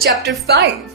Chapter 5.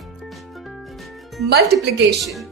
Multiplication.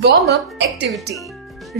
Warm-up activity.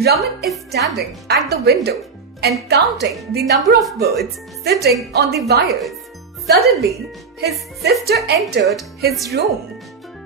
Raman is standing at the window and counting the number of birds sitting on the wires. Suddenly, his sister entered his room.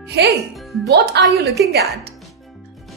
Hey, what are you looking at?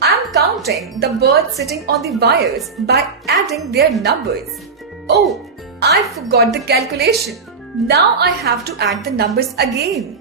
I'm counting the birds sitting on the wires by adding their numbers. Oh, I forgot the calculation. Now I have to add the numbers again.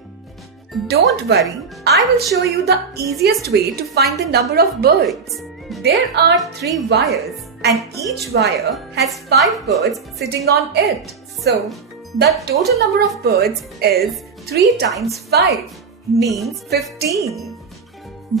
Don't worry, I will show you the easiest way to find the number of birds. There are 3 wires and each wire has 5 birds sitting on it. So, the total number of birds is 3 times 5 means 15.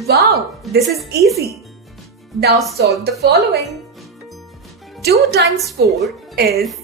Wow, this is easy. Now solve the following. 2 times 4 is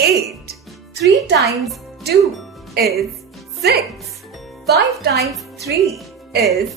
8. 3 times 2 is 6. 5 times 3 is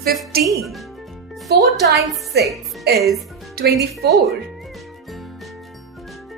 15. 4 times 6 is 24.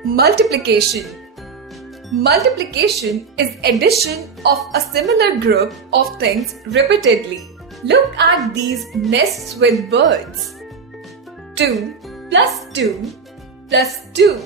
Multiplication. Multiplication is addition of a similar group of things repeatedly. Look at these nests with birds. 2 plus 2 plus 2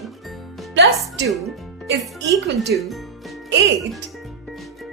plus 2 is equal to 8.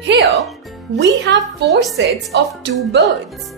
Here we have 4 sets of 2 birds.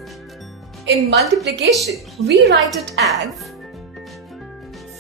In multiplication, we write it as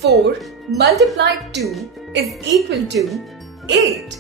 4 multiplied 2 is equal to 8.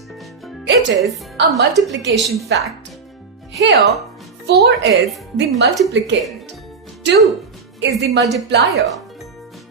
It is a multiplication fact. Here, 4 is the multiplicand, 2 is the multiplier,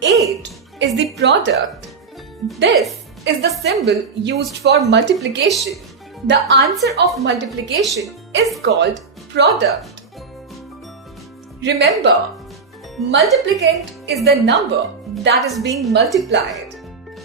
8 is the product. This is the symbol used for multiplication. The answer of multiplication is called product. Remember, multiplicand is the number that is being multiplied.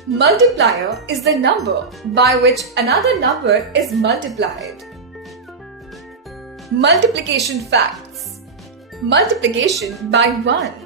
Multiplier is the number by which another number is multiplied. Multiplication facts. Multiplication by 1.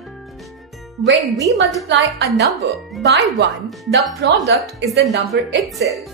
When we multiply a number by 1, the product is the number itself.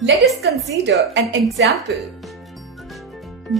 Let us consider an example.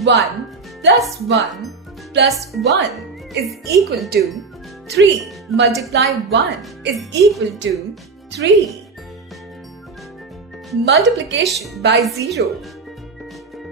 1 plus 1 plus 1 is equal to 3 multiply 1 is equal to 3. Multiplication by 0.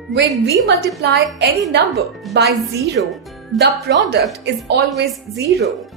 When we multiply any number by 0, the product is always 0.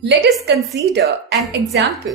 Let us consider an example.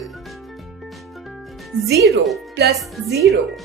0 plus 0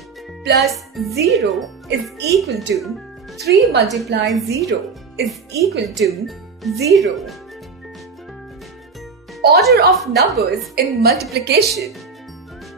plus 0 is equal to 3 multiply 0 is equal to 0. Order of numbers in multiplication.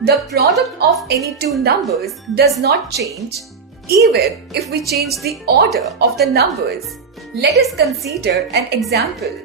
The product of any 2 numbers does not change even if we change the order of the numbers. Let us consider an example.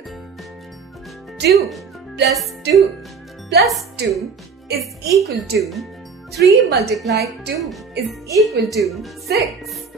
2 plus 2 plus 2 is equal to 3 multiplied 2 is equal to 6.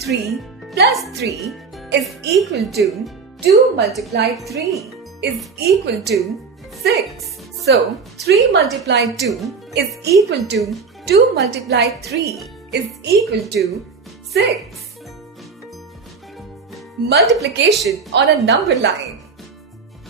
3 plus 3 is equal to 2 multiplied 3 is equal to 6. So, 3 multiplied 2 is equal to 2 multiplied 3 is equal to 6. Multiplication on a number line.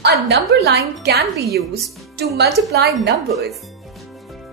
A number line can be used to multiply numbers.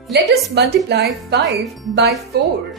Let us multiply 5 by 4.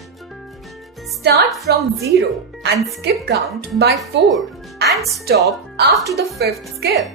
Start from 0 and skip count by 4 and stop after the 5th skip.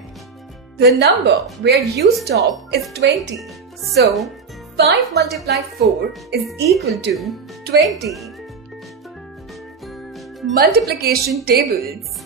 The number where you stop is 20. So, 5 multiplied 4 is equal to 20. Multiplication tables.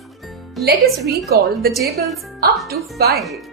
Let us recall the tables up to 5.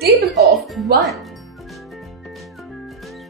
Table of 1.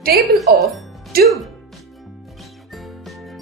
Table of 2.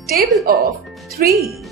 Table of 3.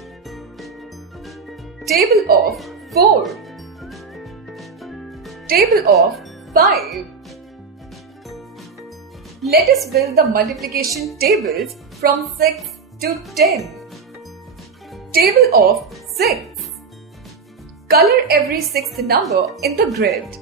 Table of 4. Table of 5. Let us build the multiplication tables from 6 to 10. Table of 6. Color every 6th number in the grid.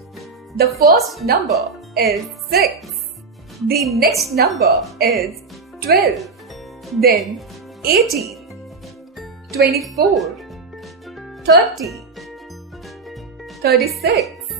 The first number is 6. The next number is 12. Then 18. 24, 30, 36,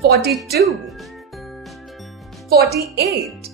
42, 48,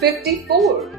54,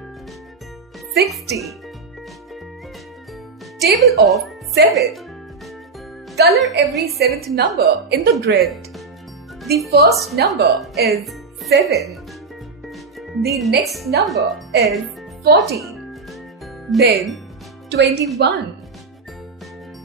60. Table of 7. Color every seventh number in the grid. The first number is 7. The next number is 14. Then 21,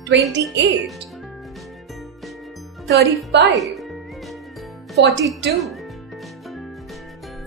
28, 35, 42,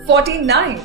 49,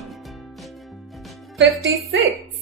56,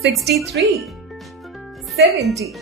63, 70.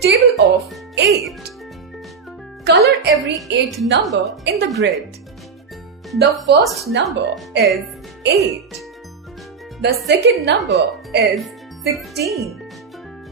Table of 8. Color every eighth number in the grid. The first number is 8. The second number is 16.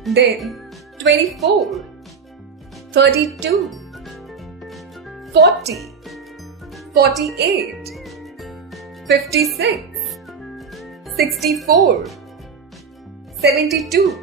Then 24, 32, 40, 48, 56, 64, 72,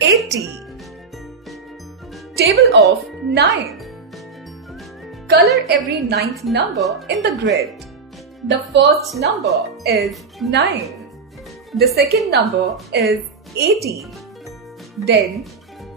80. Table of 9. Color every ninth number in the grid. The first number is 9. The second number is 18. Then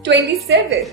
27,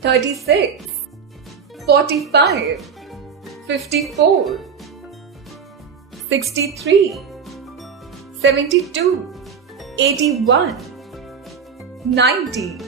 36, 45, 54, 63, 72, 81, 90.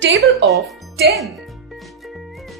Table of 10.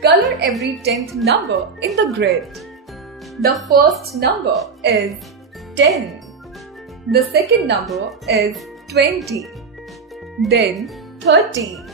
Color every 10th number in the grid. The first number is 10. The second number is 20. Then 30,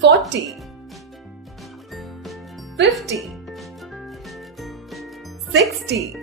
40, 50, 60,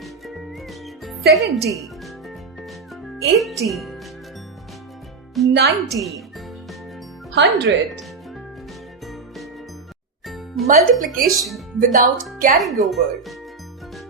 70, 80, 90, 100. Multiplication without carrying over.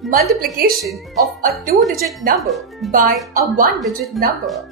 Multiplication of a 2-digit number by a 1-digit number.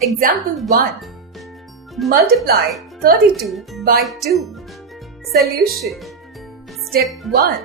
Example 1. Multiply 32 by 2. Solution. Step 1.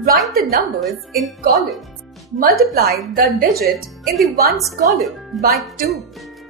Write the numbers in columns. Multiply the digit in the ones column by 2.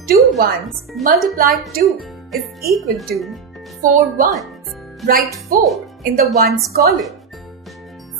2 ones multiplied 2 is equal to 4 ones. Write 4 in the ones column.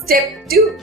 Step 2.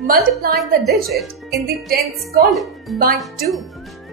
Multiply the digit in the tens column by 2.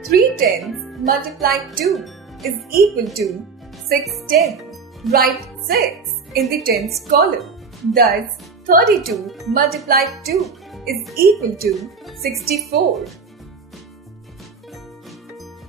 3 tens multiplied 2 is equal to 6 tens. Write 6 in the tens column. Thus, 32 multiplied 2 is equal to 64.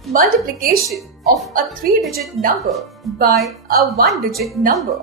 Multiplication of a 3-digit number by a 1-digit number.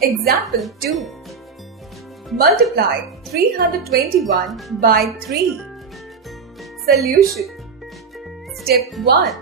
Example 2. Multiply 321 by 3. Solution. Step 1.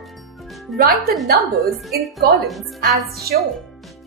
Write the numbers in columns as shown.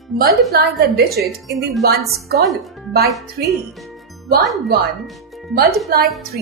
Multiply the digit in the ones column by 3. 1 1 multiplied 3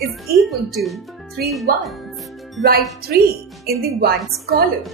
is equal to 3 ones. Write 3 in the ones column.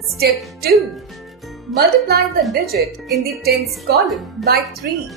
Step 2. Multiply the digit in the tens column by 3.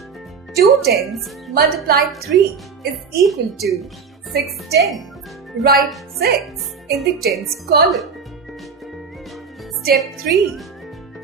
2 tens multiplied 3 is equal to 6 tens. Write 6 in the tens column. Step 3.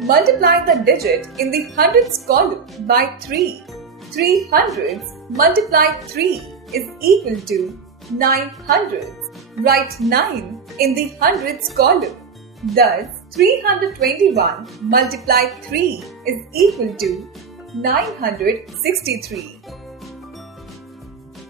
Multiply the digit in the hundreds column by 3. 3 hundreds multiplied 3 is equal to 9 hundreds. Write 9 in the hundreds column. Thus, 321 multiplied 3 is equal to 963.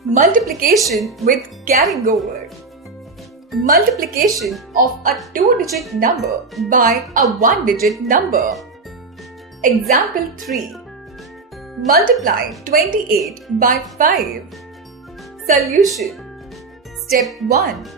Multiplication with carrying over. Multiplication of a 2-digit number by a 1-digit number. Example 3. Multiply 28 by 5. Solution. Step 1.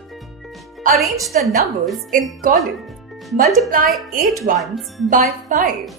Arrange the numbers in columns. Multiply 8 ones by 5.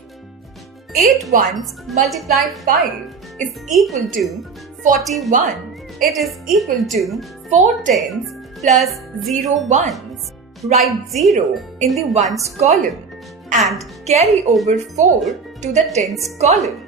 8 ones multiplied 5 is equal to 41. it is equal to 4 tens plus 0 ones. Write 0 in the ones column and carry over 4 to the tens column.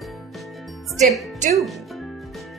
Step 2.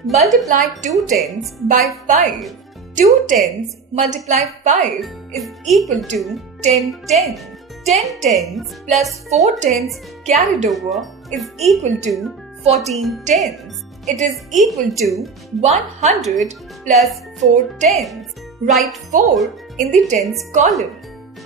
Multiply 2 tens by 5. 2 tens multiply 5 is equal to 10 tens. 10 tens plus 4 tens carried over is equal to 14 tens. It is equal to 100 plus 4 tens. Write 4 in the tens column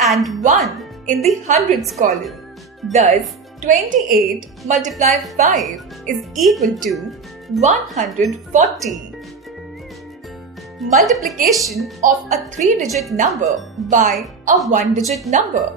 and 1 in the hundreds column. Thus, 28 multiply 5 is equal to 140. Multiplication of a 3-digit number by a 1-digit number.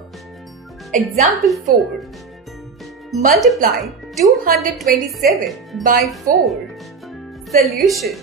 Example 4. Multiply 227 by 4. Solution.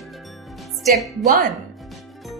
Step 1.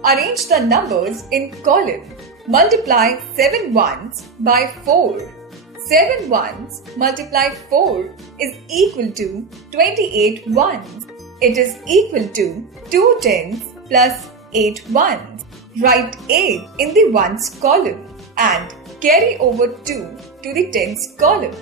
Arrange the numbers in column. Multiply 7 ones by 4. 7 ones multiplied 4 is equal to 28 ones. It is equal to 2 tens plus 8 ones. Write 8 in the ones column and carry over 2 to the tens column.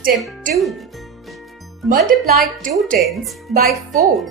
Step 2. Multiply 2 tens by 4.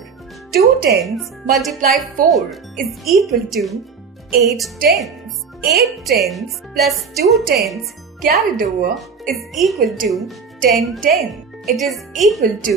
2 tens multiplied 4 is equal to 8 tens. 8 tens plus 2 tens carried over is equal to 10 tens. It is equal to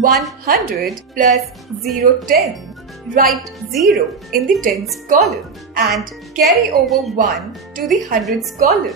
100 plus 0 tens. Write 0 in the tens column and carry over 1 to the hundreds column.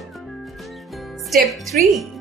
Step 3.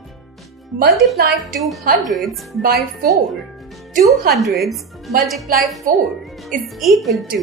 Multiply 2 hundreds by 4. 2 hundreds multiplied 4 is equal to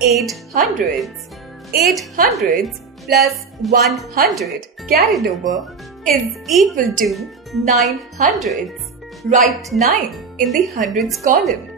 8 hundreds. 8 hundreds plus 100 carried over is equal to 9 hundreds. Write 9 in the hundreds column.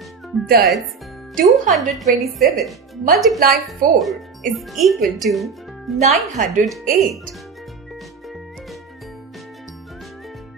Thus, 227 multiplied 4 is equal to 908.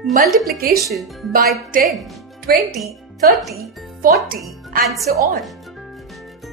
Multiplication by 10, 20, 30, 40 and so on.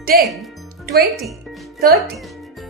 10, 20, 30,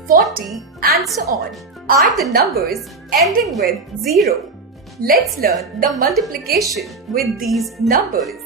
40 and so on are the numbers ending with 0. Let's learn the multiplication with these numbers.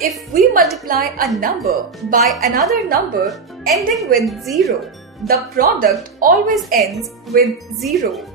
If we multiply a number by another number ending with 0, the product always ends with 0.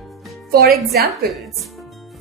For examples,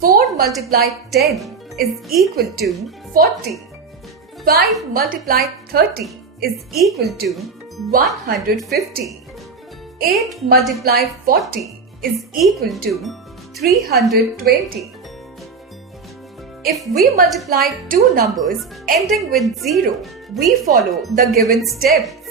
4 multiplied 10 is equal to 40. 5 multiplied 30 is equal to 150. 8 multiplied 40 is equal to 320. If we multiply two numbers ending with 0, we follow the given steps.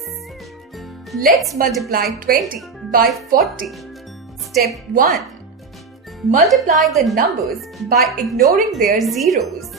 Let's multiply 20 by 40. Step 1. Multiply the numbers by ignoring their zeros.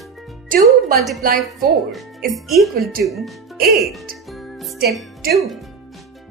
2 multiplied 4 is equal to 8. Step 2.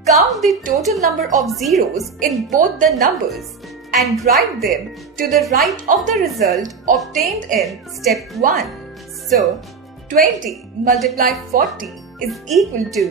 Count the total number of zeros in both the numbers and write them to the right of the result obtained in step 1. So, 20 multiplied 40 is equal to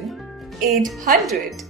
800.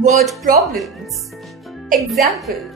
Word problems. Example.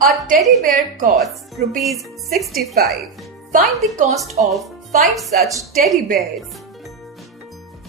A teddy bear costs rupees 65. Find the cost of 5 such teddy bears.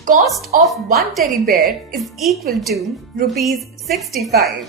Cost of one teddy bear is equal to rupees 65.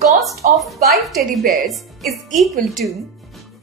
Cost of 5 teddy bears is equal to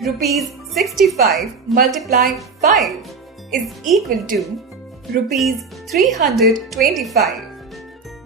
rupees 65 multiplied 5 is equal to rupees 325.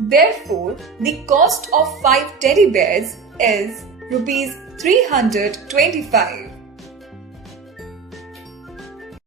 Therefore, the cost of 5 teddy bears is rupees 325.